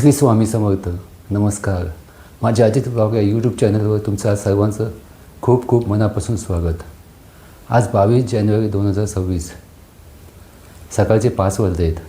श्री स्वामी समर्थ. नमस्कार. माझ्या अजित ब्लॉग या यूट्यूब चॅनलवर तुमचं सर्वांचं खूप खूप मनापासून स्वागत. आज 22 जानेवारी 2026 सकाळचे 5 वाजले आहेत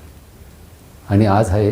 आणि आज आहे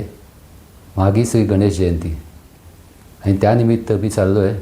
माघी श्री गणेश जयंती आणि त्यानिमित्त मी चाललो आहे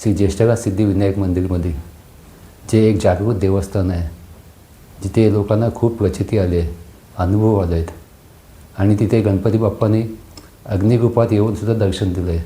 श्री ज्येष्ठराज सिद्धिविनायक मंदिरमध्ये, जे एक जागृत देवस्थान आहे जिथे लोकांना खूप प्रचिती आली आहे, अनुभव आले आहेत आणि तिथे गणपती बाप्पाने अग्निरूपात येऊनसुद्धा दर्शन दिलं आहे.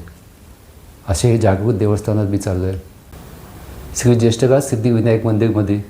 असे हे जागृत देवस्थानात मी चाललो आहे. श्री ज्येष्ठराज सिद्धिविनायक मंदिरमध्ये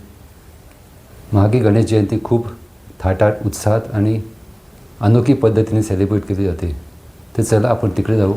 माघी गणेश जयंती खूप थाटात उत्साहात आणि अनोखी पद्धतीने सेलिब्रेट केली जाते. तर चला आपण तिकडे जाऊ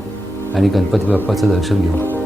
आणि गणपती बाप्पाचं दर्शन घेऊ.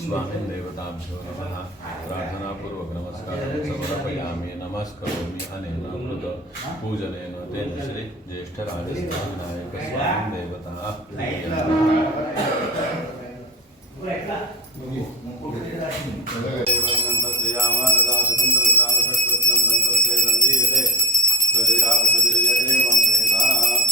स्वामी देवताभ्यो नमः. प्रार्थनापूर्वक नमस्कारं समर्पयामि. नमस्करोमि अनेन कृत पूजनेन तेन श्री ज्येष्ठराज सिद्धिविनायक स्वामी देवता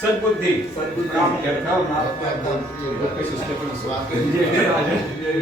सद्बुद्धी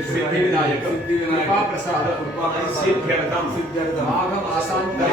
सिद्धिविनायक कृपाप्रसाद सिद्ध्यर्थम माघमासांतर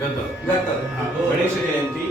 गत गणेश जयंती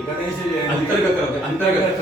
अंतर्गत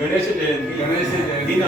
गणेश जयंती दिन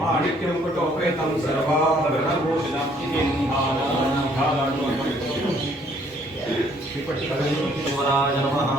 माणिक्यमुकुटोपेतं सर्वाभरणभूषणं ईश्वराय नमः।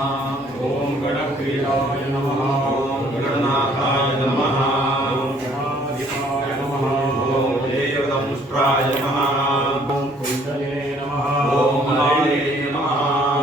ओम गणप्रियाय नमः। ओम गणनाथाय नमः। ओम गणाधिपाय नमः। ओम देवदंष्ट्राय नमः। ओम कुंडले नमः। ओम मालिने नमः।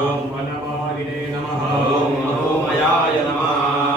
ओम वनमालिने नमः। ओम मनोमयाय नमः।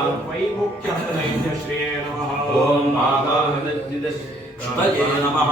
ओम वैमुख्यहृदयश्रिये नमः। ओम माताहृदयश्रिये नमः।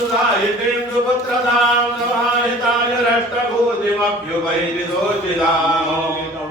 सुधायितेन्दुपुत्रदां नमः राष्ट्रभूतिमभ्युपैरिदोषिदाम्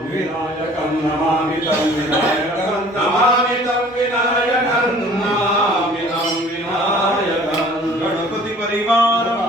विनायकं नमामि तं विनायकं नमामि तं विनायकं नमामि तं विनायकं गणपति परिवारं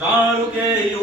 चारुकेयूरहारं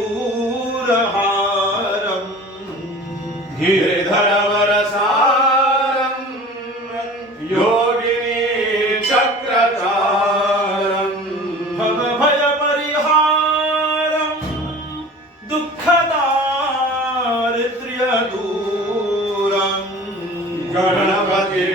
गिरिधरवरसारं योगिनी चक्रचारं भवभयपरिहारं दुःखदारिद्र्यदूरं गणपतिमभिवन्दे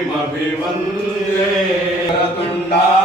वरतुण्डावतारं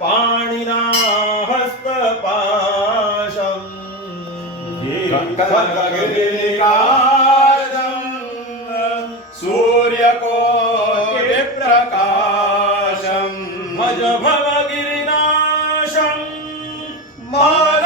पाणिना हस्तपाशं खड्गगिरिकाशं सूर्यकोटिप्रकाशं भज भवगिरिनाशं मालतीरवासं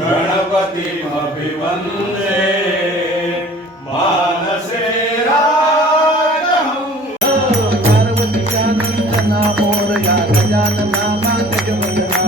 गणपतिमभिवन्दे मानसे राजहं पार्वतीनंदना मोरया गजानना गजवदना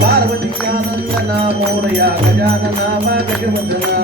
पार्वतीनंदना मोरया गजानना गजवदना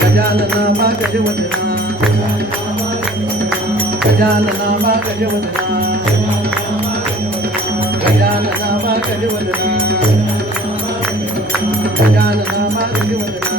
गजानना गजवदना गजानना गजवदना गजानना गजवदना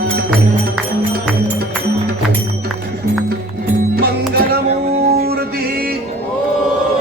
मंगलमूर्ति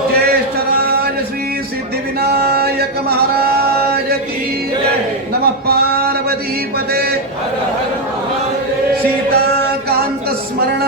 ज्येष्ठराज श्री सिद्धिविनायक महाराज की नमः पार्वती पते सीताकांत स्मरण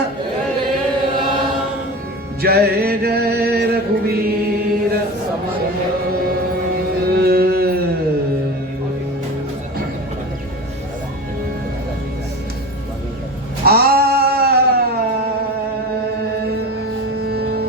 जय जय रघुवीर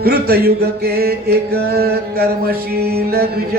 कृतयुग के एक कर्मशील द्विज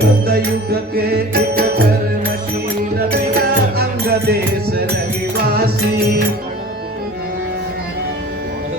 कृतयुग के एक कर्मशील द्विज अंग देश रहिवासी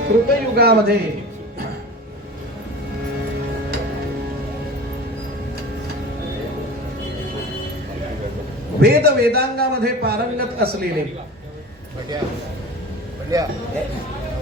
कृतयुगामध्ये वेद वेदांगामध्ये पारंगत असलेले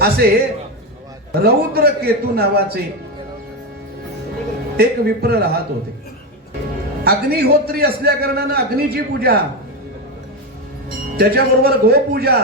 असे रौद्र केतू नावाचे एक विप्र राहत होते. अग्निहोत्री असल्या कारणानं अग्नीची पूजा त्याच्याबरोबर गोपूजा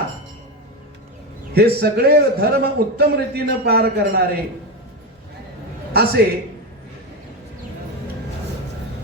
हे सगळे धर्म उत्तम रीतीनं पार करणारे असे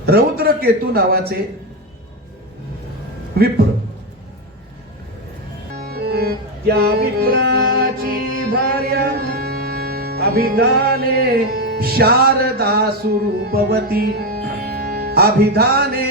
रौद्र केतू नावाचे विप्र. त्या विप्राची भार्या अभिधाने शारदा स्वरूपवती अभिधाने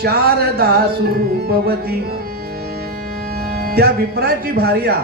शारदा स्वरूपवती. त्या विप्राची भार्या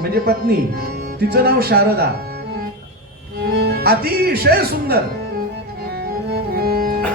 म्हणजे पत्नी तिचं नाव शारदा. अतिशय सुंदर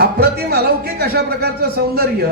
अप्रतिम अलौकिक अशा प्रकारचं सौंदर्य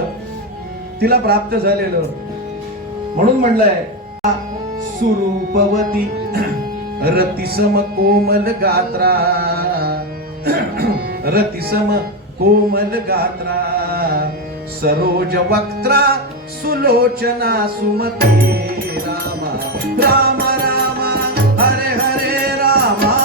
तिला प्राप्त झालेलं, म्हणून म्हणलंय सुरूपवती रतिसम कोमल गात्रा, रतिसम कोमल गात्रा, सरोज वक्त्रा सुलोचना सुमती, रामा राम राम हरे हरे रामा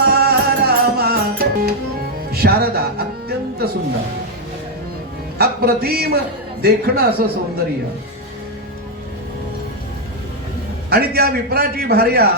रामा. शारदा अत्यंत सुंदर, अप्रतिम देखणं असं सौंदर्य. आणि त्या विप्राची भार्या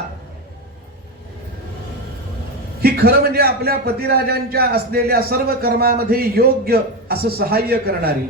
ही खरं म्हणजे आपल्या पतिराजांच्या असलेल्या सर्व कर्मामध्ये योग्य असं सहाय्य करणारी.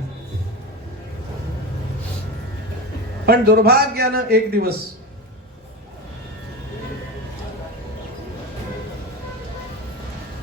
पण दुर्भाग्यानं एक दिवस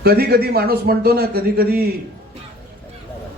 कधी कधी माणूस म्हणतो ना, कधी कधी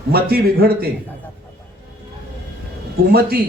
मती बिघडते, कुमती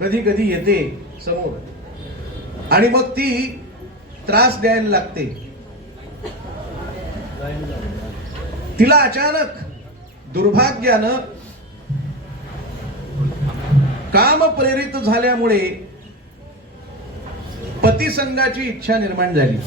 कधी कधी येते समोर आणि मग ती त्रास द्यायला लागते. तिला अचानक दुर्भाग्यानं काम प्रेरित झाल्यामुळे पतिसंगाची इच्छा निर्माण झाली.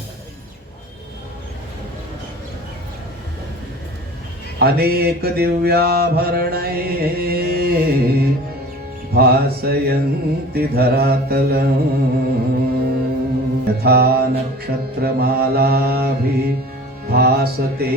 अनेक दिव्याभरणे भासयन्ति धरातलं, यथा नक्षत्रमालाभि भासते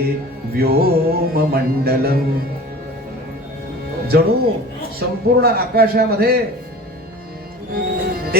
व्योममण्डलम्. जणू संपूर्ण आकाशामध्ये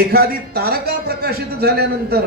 एखादी तारका प्रकाशित झाल्यानंतर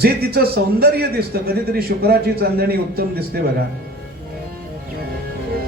जे तिचं सौंदर्य दिसतं, कधीतरी शुक्राची चांदणी उत्तम दिसते बघा,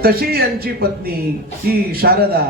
तशी यांची पत्नी ही शारदा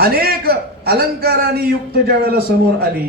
अनेक अलंकारांनी युक्त ज्या वेळेला समोर आली,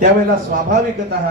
त्यावेळेला स्वाभाविकतः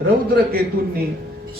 रौद्र केतूंनी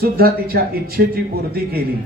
सुद्धा तिच्या इच्छेची पूर्ती केली.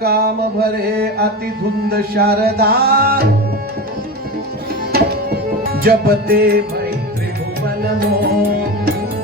काम भरे अति धुंद शारदा, जपते भई त्रिभुवन मोह,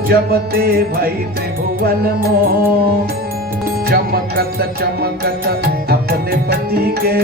जपते भई त्रिभुवन मोह. चमकत चमकत अपने पति के,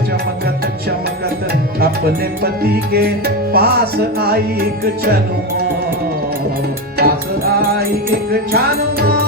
चमकत चमकत अपने पति के पास आई एक क्षण मोह, पास आई एक क्षण मोह.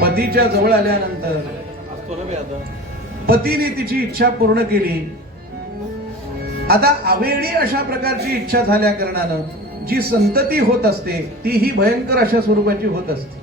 पतीच्या जवळ आल्यानंतर पतीने तिची इच्छा पूर्ण केली. आता अवेळी अशा प्रकारची इच्छा झाल्या कारणानं जी संतती होत असते ती ही भयंकर अशा स्वरूपाची होत असते.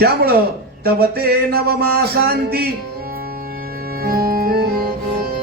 त्यामुळं तवते नवमासांती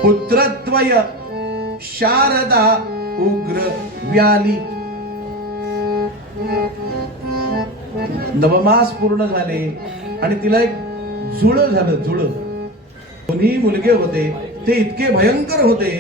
पुत्रत्वय शारदा उग्र व्याली. नवमास पूर्ण झाले आणि तिला एक जुळ झालं. जुळ दोन्ही मुलगे होते, ते इतके भयंकर होते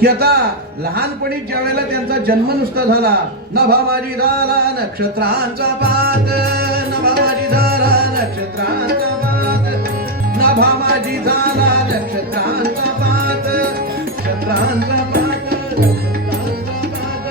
की आता लहानपणी ज्या वेळेला त्यांचा जन्म नुसता झाला, नभा माझी झाला नक्षत्रांचा पात, नभा माझी झाला नक्षत्रांचा पात, नभा माझी झाला नक्षत्रांचा पात, नक्षत्रांचा पात, नक्षत्रांचा पात.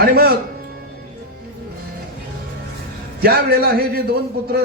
आणि मग त्यावेळेला हे जे दोन पुत्र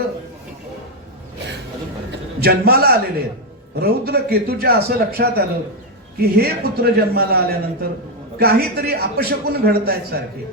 जन्माला आलेले आहेत, रौद्र केतूच्या असं लक्षात आलं की हे पुत्र जन्माला आल्यानंतर काहीतरी अपशकुन घडतायत सारखे,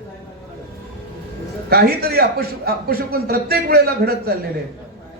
काहीतरी अपशकुन प्रत्येक वेळेला घडत चाललेले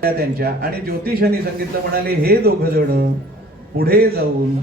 त्यांच्या. आणि ज्योतिषांनी सांगितलं, म्हणाले हे दोघ जण पुढे जाऊन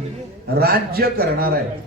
राज्य करणार आहेत,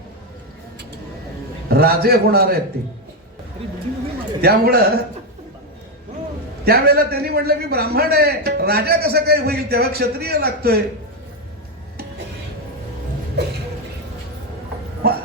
राजे होणार आहेत ते. त्यामुळं त्यावेळेला त्यांनी म्हटलं मी ब्राह्मण आहे, राजा कसा काय होईल, तेव्हा क्षत्रिय लागतोय.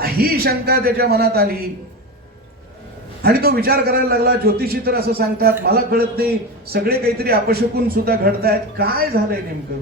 ही शंका त्याच्या मनात आली आणि तो विचार करायला लागला. ज्योतिषी तर असं सांगतात, मला कळत नाही, सगळे काहीतरी अपशकुन सुद्धा घडतायत, काय झालंय नेमकं,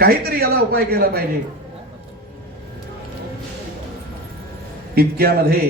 काहीतरी याला उपाय केला पाहिजे. इतक्यामध्ये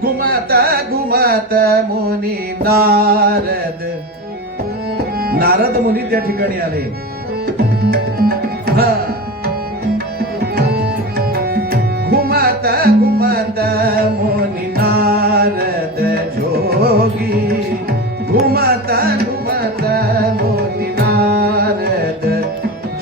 घुमाता घुमाता मुनी नारद मुनी त्या ठिकाणी आले. हा. घुमाता घुमाता मोनी नारद जोगी, घुमाता घुमाता मोनी नारद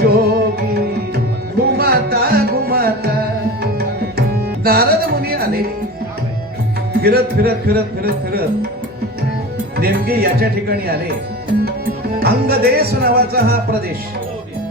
जोगी, घुमाता घुमाता. नारद मुनी आले. फिरत फिरत फिरत फिरत फिरत नेमके याच्या ठिकाणी आले. अंगदेश नावाचा हा प्रदेश.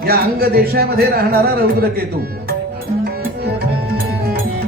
या अंगदेशामध्ये राहणारा रौद्रकेतू.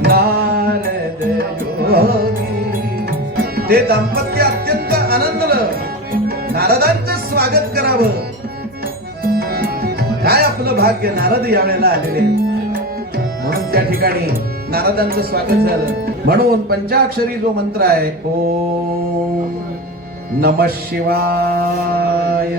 नारद योगी, ते दाम्पत्य अत्यंत आनंदलं. नारदांचं स्वागत करावं, काय आपलं भाग्य. नारद यावेळेला आलेले म्हणून त्या ठिकाणी नारदांचं स्वागत झालं. म्हणून पंचाक्षरी जो मंत्र आहे, ओम नमः शिवाय,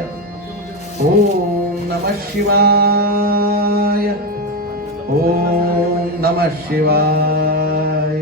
ओम नमः शिवाय, ओम नमः शिवाय,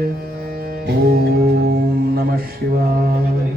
ओम नमः शिवाय.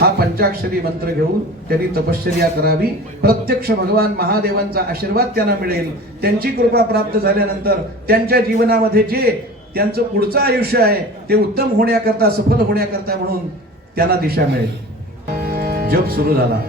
हा पंचाक्षरी मंत्र घेऊन त्यांनी तपश्चर्या करावी. प्रत्यक्ष भगवान महादेवांचा आशीर्वाद त्यांना मिळेल. त्यांची कृपा प्राप्त झाल्यानंतर त्यांच्या जीवनामध्ये जे त्यांचं पुढचं आयुष्य आहे ते उत्तम होण्याकरता, सफल होण्याकरता म्हणून त्यांना दिशा मिळेल. जप सुरू झाला.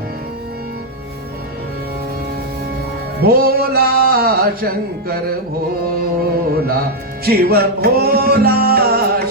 भोला शंकर भोला, शिव भोला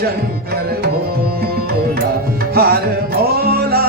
शंकर भोला, हर भोला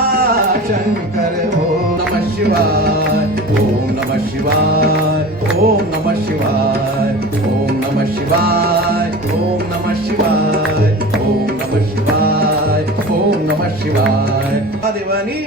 शंकर ओम नमः शिवाय, ओम नमः शिवाय, ओम नमः शिवाय, ओम नमः शिवाय, ओम नमः शिवाय, ओम नमः शिवाय, ओम नमः शिवाय. देवानी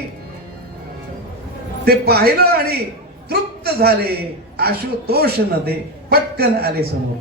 ते पाहिलं आणि तृप्त झाले. आशुतोष नदे पटकन आले समोर.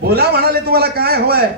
बोला म्हणाले, तुम्हाला काय हवंय?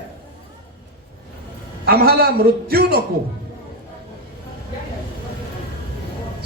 आम्हाला मृत्यू नको.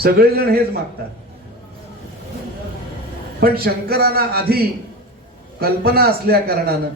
सगळेजण हेच मागतात. पण शंकरांना आधी कल्पना असल्या कारणानं,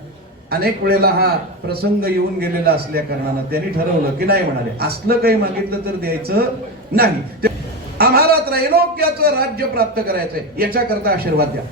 अनेक वेळेला हा प्रसंग येऊन गेलेला असल्या कारणानं त्यांनी ठरवलं की नाही, म्हणाले असलं काही मागितलं तर द्यायचं नाही. आम्हाला त्रैलोक्याचं राज्य प्राप्त करायचंय, याच्याकरता आशीर्वाद द्या.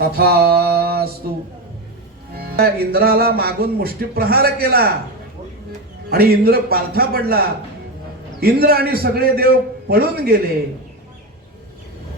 तथास्तु. इंद्राला मागून मुष्टिप्रहार केला आणि इंद्र पालथा पडला. इंद्र आणि सगळे देव पळून गेले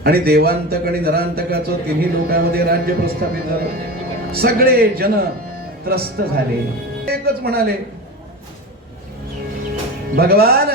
आणि देवांतक आणि नरांतकाचं तिन्ही लोकांमध्ये राज्य प्रस्थापित झालं. सगळे जन त्रस्त झाले. एकच म्हणाले, भगवान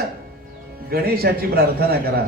गणेशाची प्रार्थना करा.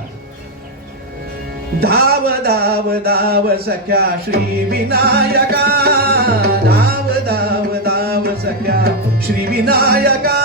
धाव धाव धाव सख्या श्री विनायका, धाव धाव धाव सख्या श्री विनायका,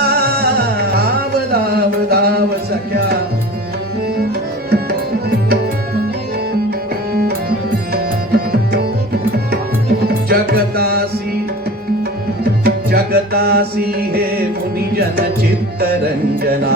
धाव धाव धाव सख्या. जगतासी जगतासी हे मुनिजन चित्तरंजना.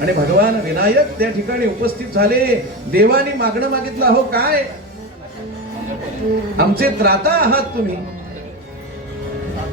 आणि भगवान विनायक त्या ठिकाणी उपस्थित झाले. देवानी मागणं मागितलं, हो काय आमचे त्राता आहात तुम्ही,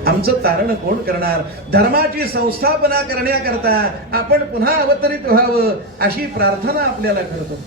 आमचं तारण कोण करणार? धर्माची संस्थापना करण्याकरता आपण पुन्हा अवतरित व्हावं अशी प्रार्थना आपल्याला करतो.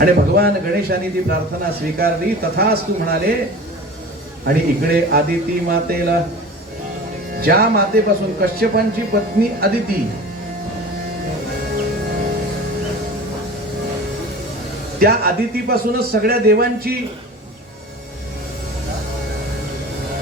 आणि भगवान गणेशाने ती प्रार्थना स्वीकारली. तथास्तु म्हणाले. आणि इकडे आदिती मातेला, ज्या मातेपासून कश्यपांची पत्नी आदिती, त्या आदितीपासूनच सगळ्या देवांची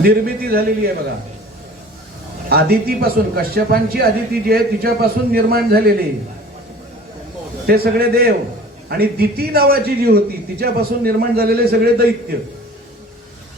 निर्मिती झालेली आहे. बघा, आदितीपासून, कश्यपांची आदिती जी आहे तिच्यापासून निर्माण झालेले ते सगळे देव. आणि दिती नावाची जी होती तिच्यापासून निर्माण झालेले सगळे दैत्य.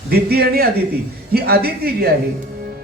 दिती आणि आदिती, ही आदिती जी आहे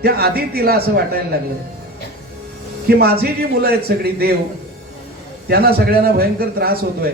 त्या आदितीला असं वाटायला लागलं की माझी जी मुलं आहेत सगळी देव, त्यांना सगळ्यांना भयंकर त्रास होतोय.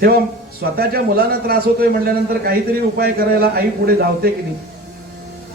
तेव्हा स्वतःच्या मुलांना त्रास होतोय म्हटल्यानंतर काहीतरी उपाय करायला आई पुढे धावते की नाही.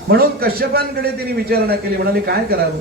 म्हणून कश्यपांकडे त्यांनी विचारणा केली. म्हणाले, काय करावं?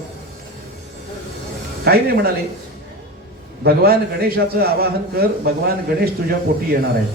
काही नाही म्हणाले, भगवान गणेशाचं आवाहन कर. भगवान गणेश तुझ्या पोटी येणार आहे,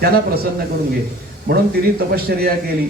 त्यांना प्रसन्न करून घे. म्हणून तिने तपश्चर्या केली.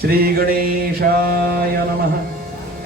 श्री गणेशाय नमः,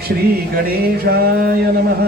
श्री गणेशाय नमः,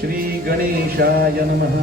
श्री गणेशाय नमः,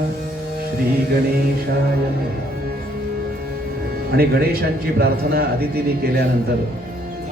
श्री गणेशाय नमः. आणि गणेशांची प्रार्थना अदितीने केल्यानंतर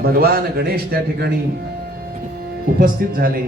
भगवान गणेश त्या ठिकाणी उपस्थित झाले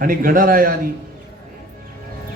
आणि गणरायानी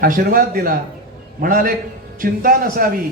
आशीर्वाद दिला. म्हणाले, चिंता नसावी,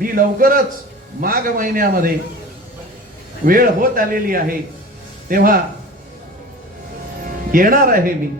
मी लवकरच माघ महिन्यामध्ये वेळ होत आलेली आहे तेव्हा येणार आहे मी.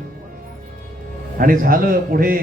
आणि झालं पुढे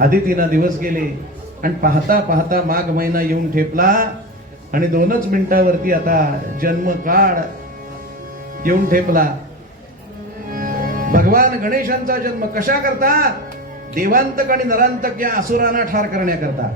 अदितीना दिवस गेले आणि पाहता पाहता माघ महिना येऊन ठेपला आणि 2च मिनिटावरती आता जन्म काळ येऊन ठेपला. भगवान गणेशांचा जन्म कशा करता? देवांतक आणि नरांतक या असुरांना ठार करण्याकरता,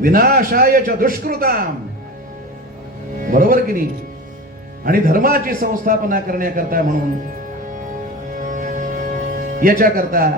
विनाशाय च दुष्कृताम, बरोबर की नाही, आणि धर्माची संस्थापना करण्याकरता म्हणून याच्याकरता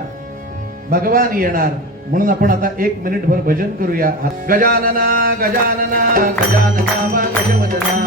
भगवान येणार. म्हणून आपण आता 1 मिनिटभर भजन करूया. गजानना गजानना गजानना वा गजवदना,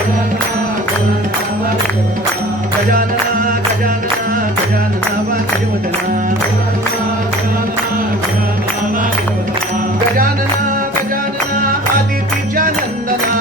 गजानना गजानना गजानना वा गजवदना, गजानना गजानना आदितीच्या नंदना,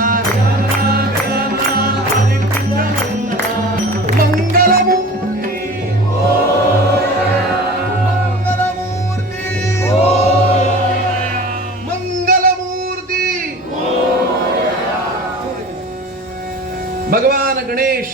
भगवान गणेश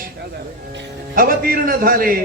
अवतीर्ण झाले.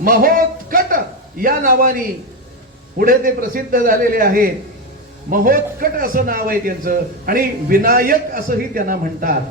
महोत्कट या नावाने पुढे ते प्रसिद्ध झालेले आहेत. महोत्कट असं नाव आहे त्यांचं आणि विनायक असंही त्यांना म्हणतात.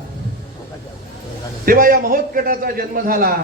तेव्हा या महोत्कटाचा जन्म झाला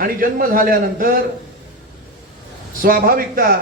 आणि जन्म झाल्यानंतर स्वाभाविकता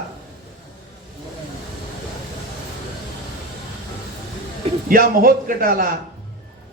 या महोत्कटाला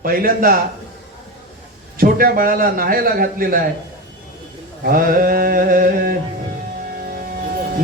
पहिल्यांदा छोट्या बाळाला न्हायला घातलेला आहे.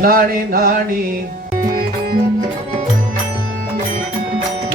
नाणी नाणी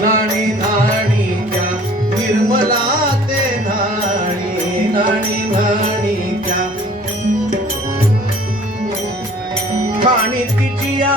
नाणी नाणी त्या निर्मला ते नाणी नाणी नाणी त्या खाणी तिची या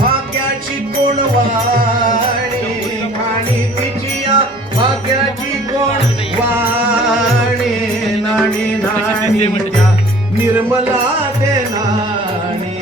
भाग्याची कोण वाणी, खाणी तिची या भाग्याची कोण वाणी, नाणी नाणी त्या निर्मला ते नाणी,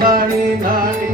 नाणी नाणी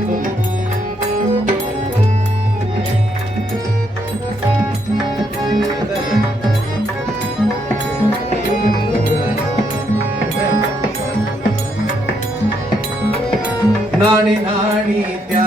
नाणी नाणी त्या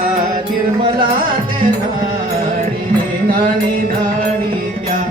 निर्मला ते नाणी, नाणी नाणी त्या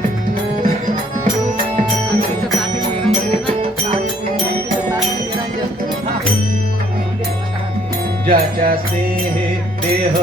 ज्याच्या स्नेह देह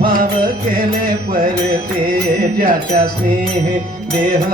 भाव केले परते, ज्याच्या स्नेह देह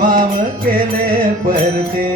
भाव केले परते.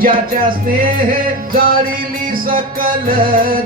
ज्याच्या स्नेह जाळीली सकल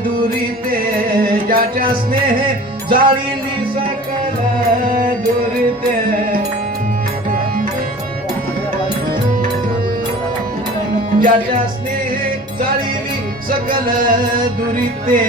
दुरिते, ज्याच्या स्नेह जाळीली सकल दुरिते, ज्याच्या स्नेह जाळीली सकल दुरिते,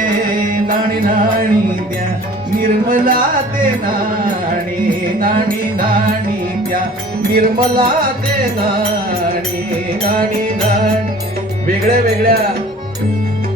नाणी नाणी त्या निर्मला ते नाणी, नाणी नाणी त्या निर्मला ते नाणी, नाणी नाणी. वेगळ्या वेगळ्या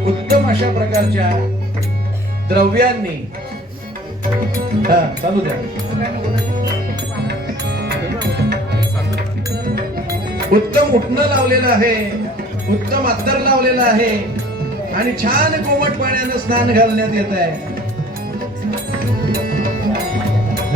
उत्तम अशा प्रकारच्या द्रव्यांनी चालू द्या. उत्तम उठणं लावलेलं आहे, उत्तम अत्तर लावलेलं आहे आणि छान कोमट पाण्यानं स्नान घालण्यात येत आहे.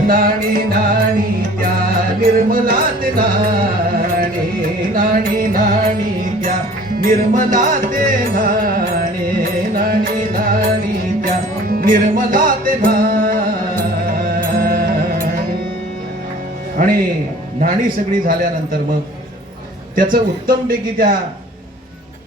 नाणी नाणी त्या निर्मला ते नाणी, नाणी नाणी त्या निर्मला ते नाणी, नाणी नाणी त्या निर्मला ते नाणी. आणि नाणी सगळी झाल्यानंतर मग त्याचं उत्तम पैकी त्या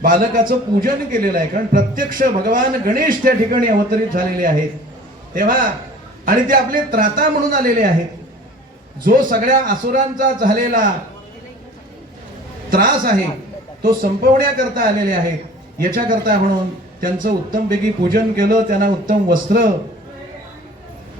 बालकाचं पूजन केलेलं आहे. कारण प्रत्यक्ष भगवान गणेश त्या ठिकाणी अवतरित झालेले आहेत. तेव्हा आणि ते आपले त्राता म्हणून आलेले आहेत। जो सगळ्या असुरांचा झालेला त्रास आहे तो संपवण्याकरता आलेले आहेत। याच्याकरता म्हणून त्यांचं उत्तमपैकी पूजन केलं, त्यांना उत्तम वस्त्र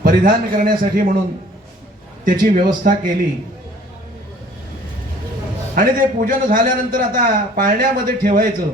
परिधान करण्यासाठी म्हणून त्याची व्यवस्था केली। आणि ते पूजन झाल्यानंतर आता पाळण्यामध्ये ठेवायचं।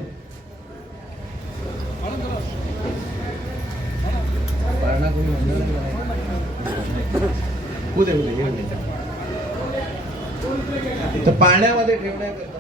तर पाळण्यामध्ये ठेवण्याकरता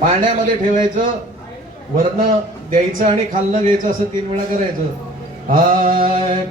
पाळण्यामध्ये ठेवायचं, वरनं द्यायचं आणि खालनं घ्यायचं, असं 3 वेळा करायचं।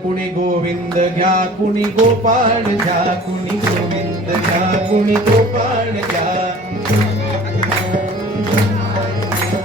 कुणी गोविंद घ्या, कुणी गोपाळ घ्या, कुणी गोविंद घ्या, कुणी गोपाळ घ्या,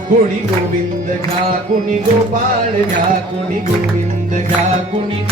कुणी गोविंद घ्या, कुणी गोपाळ घ्या, कुणी गोविंद घ्या, कुणी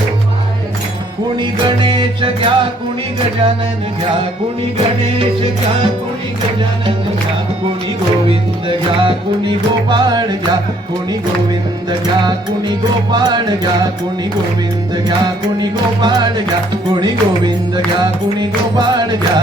कुणी गणेश घ्या, कुणी गजानन घ्या, कुणी गणेश घ्या, कुणी गजानन घ्या, कुणी गोविंद घ्या, कुणी गोपाळ घ्या, कुणी गोविंद घ्या, कुणी गोपाळ घ्या, कुणी गोविंद घ्या, कुणी गोपाळ घ्या, कुणी गोविंद घ्या, कुणी गोपाळ घ्या,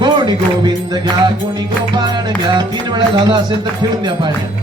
कुणी गोविंद घ्या, कुणी गोपाळ घ्या। 3 वेळा झाला असेल तर ठेवून द्या पाळण्यात।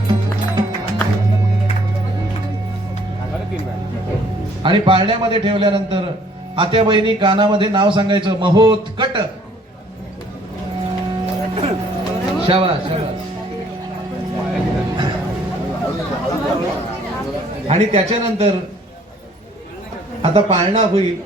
आणि पाळण्यामध्ये ठेवल्यानंतर आत्या बहिणी कानामध्ये नाव सांगायचं, महोत्कट। शाबास शाबास। आणि त्याच्यानंतर आता पाळणा होईल।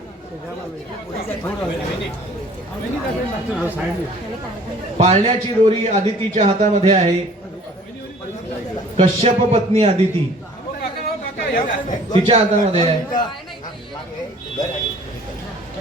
पाळण्याची दोरी आदितीच्या हातामध्ये आहे। कश्यप पत्नी आदिती तिच्या हातामध्ये आहे।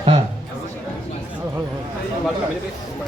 हा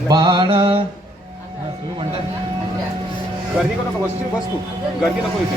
बाणा तुम्ही म्हणता गर्दी नको वस्तू गर्दी नको इथे।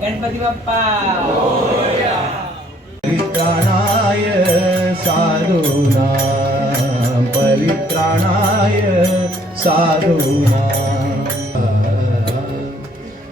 गणपती बाप्पा परित्राणाय साधूनां परित्राणाय साधूनां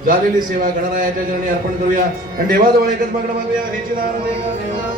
झालेली सेवा गणरायाच्या चरणी अर्पण करूया आणि देवाजवळ एकच मागणं मागूया. हेची दान देगा देवा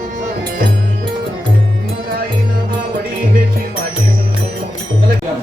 काही न आवडी हेची माझी संतो. चला.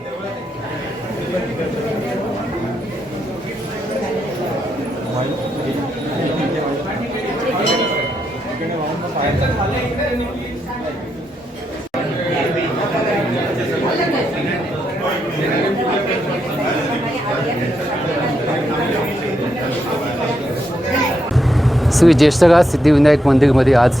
श्री ज्येष्ठराज सिद्धिविनायक मंदिरमध्ये आज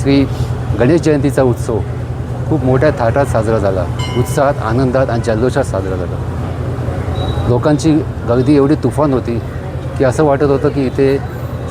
श्री गणेश जयंतीचा उत्सव खूप मोठ्या थाटात साजरा झाला. उत्साहात, आनंदात आणि जल्लोषात साजरा झाला. लोकांची गर्दी एवढी तुफान होती की असं वाटत होतं की इथे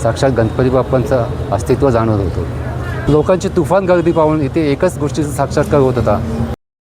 साक्षात गणपती बाप्पांचं अस्तित्व जाणवत होतं. लोकांची तुफान गर्दी पाहून इथे एकच गोष्टीचा साक्षात्कार होत होता.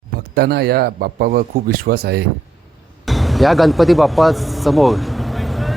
भक्तांना या बाप्पावर खूप विश्वास आहे. या गणपती बाप्पासमोर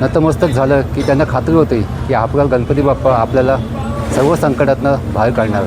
नतमस्तक झालं की त्यांना खात्री होते की आपला गणपती बाप्पा आपल्याला सर्व संकटातनं बाहेर काढणार.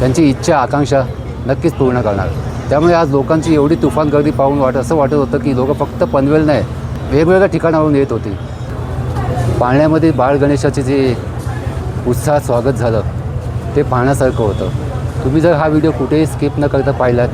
त्यांची इच्छा, आकांक्षा नक्कीच पूर्ण करणार. त्यामुळे आज लोकांची एवढी तुफान गर्दी पाहून असं वाटत होतं की लोकं फक्त पनवेल नाही, वेगवेगळ्या ठिकाणावरून येत होती. पाळण्यामध्ये बाळ गणेशाचे जे उत्साहात स्वागत झालं ते पाहण्यासारखं होतं. तुम्ही जर हा व्हिडिओ कुठेही स्किप न करता पाहिलात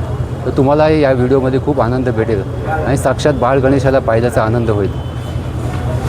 तर तुम्हालाही या व्हिडिओमध्ये खूप आनंद भेटेल आणि साक्षात बाळ गणेशाला पाहिल्याचा आनंद होईल.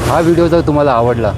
हा व्हिडिओ जर तुम्हाला आवडला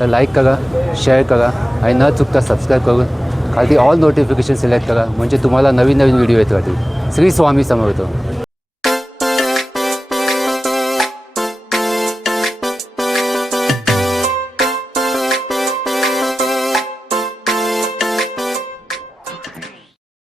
तर लाईक करा, शेअर करा आणि न चुकता सबस्क्राईब करून खाली ऑल नोटिफिकेशन सिलेक्ट करा, म्हणजे तुम्हाला नवीन नवीन व्हिडिओ येत राहतील. श्री स्वामी समर्थ.